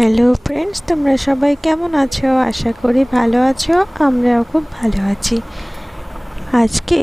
Hello friends, তোমরা সবাই কেমন আছো? আশা করি ভালো আছো। আমরাও খুব ভালো আছি। আজকে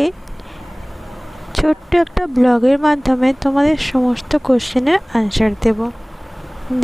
ছোট্ট একটা ব্লগের মাধ্যমে তোমাদের সমস্ত কোশ্চেনের আনসার দেব।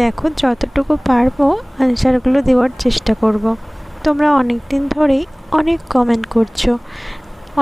দেখো, যতটুকু পারবো আনসারগুলো দেওয়ার চেষ্টা করব। তোমরা অনেক দিন ধরেই অনেক কমেন্ট করছো,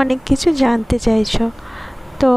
অনেক কিছু জানতে চাইছো। তো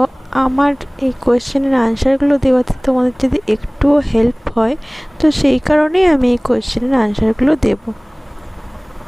আমার এই কোয়েশ্চেনের আনসারগুলো দেওয়াতে তোমাদের যদি একটুও হেল্প হয়, তো সেই কারণেই আমি এই কোয়েশ্চেনের আনসারগুলো দেব।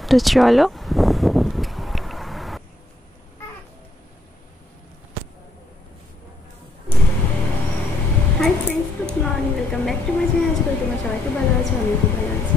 তো চলো। Hi friends, good morning, welcome back to my channel. আজকে তোমার সবাই খুব ভালো আছে, আমি খুব ভালো আছি।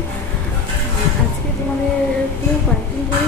আজকে তোমাদের পুরো কয়েকদিন ধরে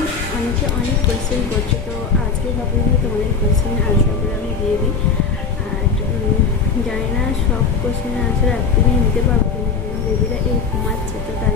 অনেক কোয়েশ্চেন করছো, তো আজকে ভাবলাম যে তোমাদের কোয়েশ্চেনের আনসারগুলো আমি দিয়ে দিই। আর জানি না সব কোয়েশ্চেনের আনসার একদিনে নিতে পারবো, কিন্তু বেবিরা এই ঘুমাচ্ছে, তো তাই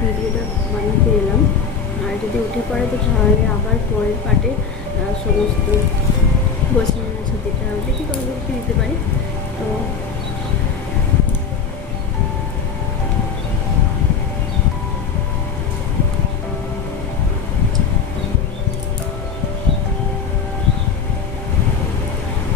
ভিডিওটা বানাতে এলাম। আর যদি উঠে পড়ে তো তাহলে আবার পরের পার্টে সমস্ত কোয়েশ্চেনের আনসার দিতে হবে, দেখি কতদূর কি দিতে পারি। তো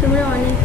তোমরা অনেক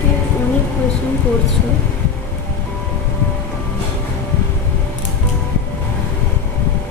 কোয়েশ্চেন করছো,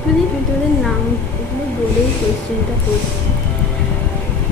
মানে তোমাদের নামগুলো বলেই কোয়েশ্চেনটা করছি।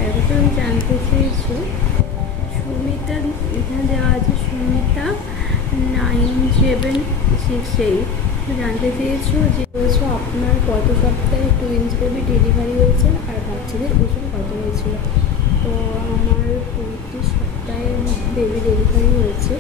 এখন আমি জানতে চেয়েছি, সুমিতা এখানে দেওয়া আছে, সুমিতা 9768 জানতে চেয়েছো যে বলছো আপনার কত সপ্তাহে টুইন্স বেবি ডেলিভারি হয়েছে আর বাচ্চাদের ওজন কত হয়েছিল। তো আমার 35 সপ্তাহে বেবি ডেলিভারি হয়েছে।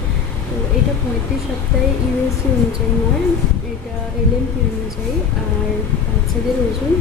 তো এটা 35 সপ্তাহে ইউএসসি অনুযায়ী নয়, এটা এলএমপি অনুযায়ী। আর বাচ্চাদের ওজন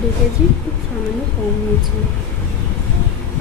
2 কেজি খুব সামান্য কম হয়েছিল।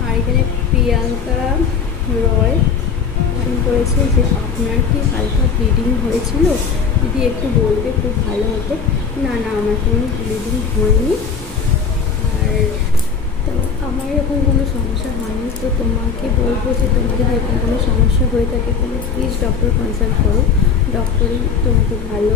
আর এখানে প্রিয়াঙ্কা রয় ফোন করেছে যে আপনার কি হালকা ব্লিডিং হয়েছিল, যদি একটু বলবে খুব ভালো হতো। না, আমার কোনো ব্লিডিং হয়নি, আর তো আমার এরকম কোনো সমস্যা হয়নি। তো তোমাকে বলবো যে তোমার যদি এরকম কোনো সমস্যা হয়ে থাকে তুমি প্লিজ ডক্টর কনসাল্ট করো, ডক্টরই তোমাকে ভালো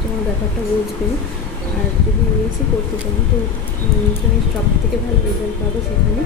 তোমার ব্যাপারটা বুঝবেন। আর যদি ইউএসসি করতে চান তো তুমি সব থেকে ভালো রেজাল্ট পাবো সেখানে।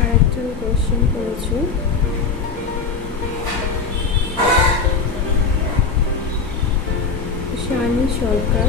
আর একজন কোয়েশ্চেন করেছো, শানি সরকার,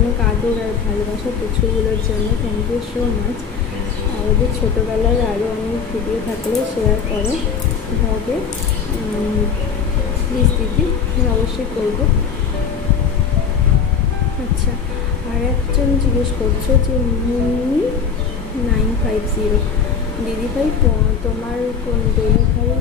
অনেক আদর আর ভালোবাসা প্রচুরগুলোর জন্য থ্যাংক ইউ সো মাচ। আর ওদের ছোটোবেলার আরও অনেক ভিডিও থাকলে শেয়ার করো ভাবে, প্লিজ দিদি, আমি অবশ্যই করবো। আচ্ছা, আর একজন জিজ্ঞেস করছো যে মুন্নি 950, দিদিভাই তোমার কোন ডেলিভারি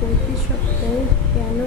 35 সপ্তাহে কেন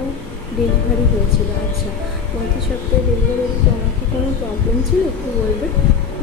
ডেলিভারি হয়েছিল? আচ্ছা, 35 সপ্তাহে ডেলিভারি হতে তোমার কি কোনো প্রবলেম ছিল একটু বলবে?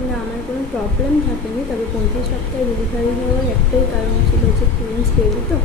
না, আমার কোনো প্রবলেম থাকেনি, তবে 35 সপ্তাহে ডেলিভারি হওয়ার একটাই কারণ ছিল যে টুইন্স বেবি তো,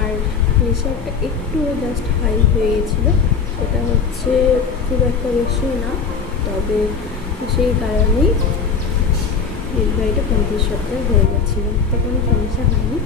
আর প্রেশারটা একটু জাস্ট হাই হয়ে গেছিলো। সেটা হচ্ছে খুব একটা বেশি না, তবে সেই কারণেই ডেলিভারিটা 35 সপ্তাহে হয়ে গেছিলো, তো কোনো সমস্যা হয়নি।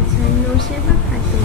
আচ্ছা, নসেবা খাতুন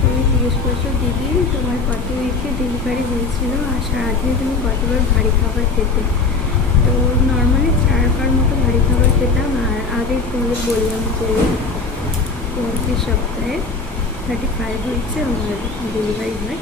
তুমি জিজ্ঞেস করছো দিদি তোমার কত উইকে ডেলিভারি হয়েছিল আর সারাদিনে তুমি কতবার ভারী খাবার খেতে? তো নর্মালি 4বার মতো ভারী খাবার খেতাম। আর আগে তোমাদের বললাম যে 35 সপ্তাহে 35 হয়েছে আমার ডেলিভারি হয়।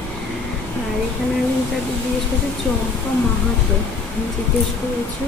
আর এখানে আমি তাকে জিজ্ঞেস করছি, চম্পা মাহাতো জিজ্ঞেস করেছো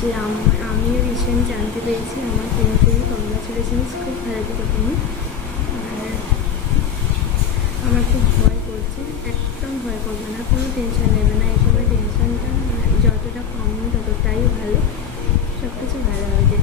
যে আমিও রিসেন্ট জানতে পেরেছি আমার তোমাকে কংগ্রাচুলেশনস, খুব ভালো থেকে তুমি। আর আমার খুব ভয় করছে, একদম ভয় করবে না, কোনো টেনশন নেবে না, এই সময় টেনশনটা যতটা কম ততটাই ভালো, সব কিছু ভালো হবে।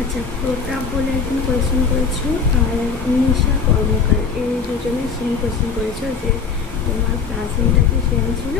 আচ্ছা, প্রতাপ বলে একদিন কোয়েশ্চেন করেছো, আর নিশা কর্মকার, এই দুজনের সেম কোয়েশ্চেন করেছো যে তোমার প্লাসেন্টা কি সেম ছিল,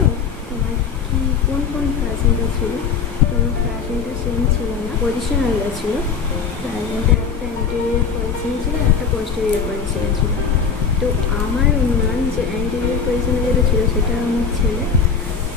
তোমার কি কোন প্লাসেন্টা ছিল? তোমার প্লাসেন্টা সেম ছিল না, পজিশন আলাদা ছিল। প্লাসেন্টা একটা অ্যান্টেরিয়র পজিশন ছিল, একটা পোস্টেরিয়র পজিশনে ছিল। তো আমার অনুমান যে অ্যান্টেরিয়র পজিশনে যেটা ছিল সেটা আমার ছেলে,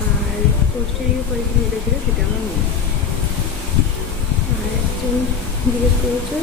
আর পোস্টেরিয়র পজিশনে যেটা ছিল সেটা আমার মেয়ে। আর তুমি জিজ্ঞেস করেছো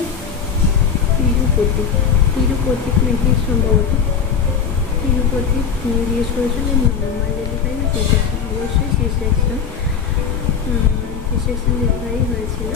তিরুপতি নাকি সম্ভবত তিরুপতি, তুমি জিজ্ঞেস করেছো যে নর্মাল ডেলিভারি না সি সেকশন। অবশ্যই সি সেকশন ডেলিভারি হয়েছিল।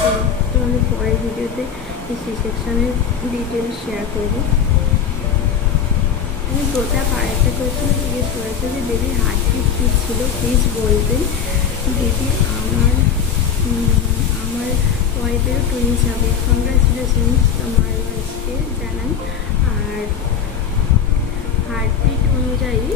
তো তোমাদের পরের ভিডিওতে এই সি সেকশনের ডিটেলস শেয়ার করবো। আমি প্রতাপ আরেকটা কোয়েশ্চেন জিজ্ঞেস করেছো যে বেবির হার্টবিট কী ছিল, প্লিজ বলবেন। বেবি আমার ওয়াইফেরও টুইন্স হবে, কংগ্রাচুলেশনস তোমার ওয়াইফকে জানাই। আর হার্টবিট অনুযায়ী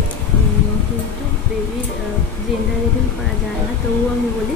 কিন্তু বেবির জেন্ডার রিভিল করা যায় না। তবুও আমি বলি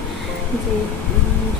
যে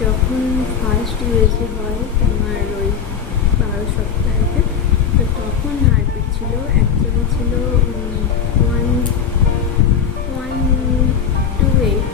যখন ফার্স্ট ইউএসএ হয় তোমার ওই 12 সপ্তাহেতে, তো তখন হার্টবিট ছিল অ্যাকচুয়ালি ছিল 128,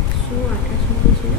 128 মতো ছিল,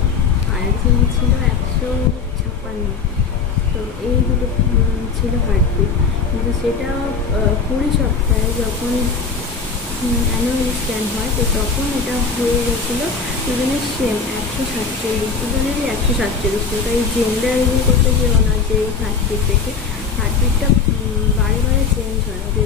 আর একজনের ছিল 156। তো এই দুটো ছিল হার্টবিট। কিন্তু সেটা 20 সপ্তাহে যখন অ্যানুয়াল স্ক্যান হয়, তো তখন এটা হয়ে গেছিলো দুজনের সেম 147, দুজনেরই 147 ছিল। তাই জেন্ডার রিভিল করতে যেও না যে এই হার্টবিট থেকে। হার্টবিটটা বারে বারে চেঞ্জ হয়, যে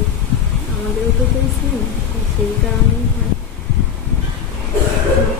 আমাদেরও তো সেম, সেই কারণেই হয়।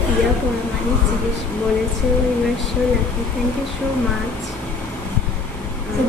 প্রিয়া পরমাণিক জিজ্ঞেস বলেছে you are so lucky, thank you so much.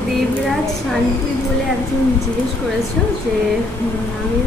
Debraj Shanti বলে একজন জিজ্ঞেস করেছো যে আমিও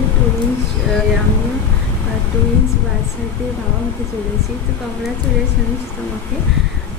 টুইন্স বাচ্চাতে বাবা হতে চলেছি। তো কংগ্রাচুলেশনস তোমাকে।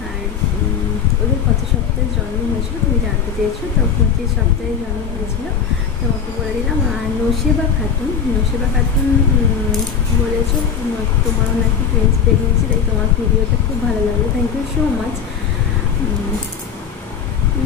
আর ওদের কত সপ্তাহে জন্ম হয়েছিল তুমি জানতে চেয়েছো, তো 25 সপ্তাহে জন্ম হয়েছিল, তোমাকে বলে দিলাম। আর নসিবা খাতুন বলেছো তোমারও নাকি টুইন্স প্রেগনেন্সি, তাই তোমার ভিডিওটা খুব ভালো লাগলো, থ্যাংক ইউ সো মাচ।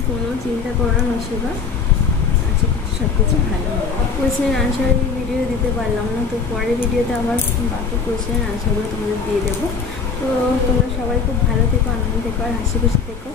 কোনো চিন্তা করো না নসিবা, আশা করছি সব কিছু ভালো হবে। কোয়েশ্চেনের আনসার এই ভিডিও দিতে পারলাম না, তো পরের ভিডিওতে আবার বাকি কোয়েশ্চেনের আনসারগুলো তোমাদের দিয়ে দেবো। তো তোমরা সবাই খুব ভালো থেকো, আনন্দ থেকো আর হাসি খুশি থেকো।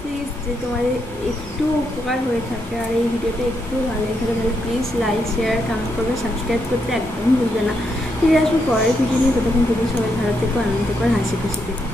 প্লিজ যে তোমাদের একটু উপকার হয়ে থাকে আর এই ভিডিওটা একটু ভালো লেগে থাকে তাহলে প্লিজ লাইক শেয়ার কমেন্ট করবে, সাবস্ক্রাইব করতে একদম ভুলবে না। ফিরে আসবো পরের ভিডিও নিয়ে, ততক্ষণ থেকে সবাই ভালো থেকো, আনন্দ থেকো আর হাসি খুশি থেকো।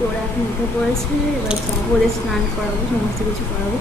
তো ওরা এখন উঠে পড়েছে, এবার যাবো ওদের স্নান করাবো, সমস্ত কিছু করাবো।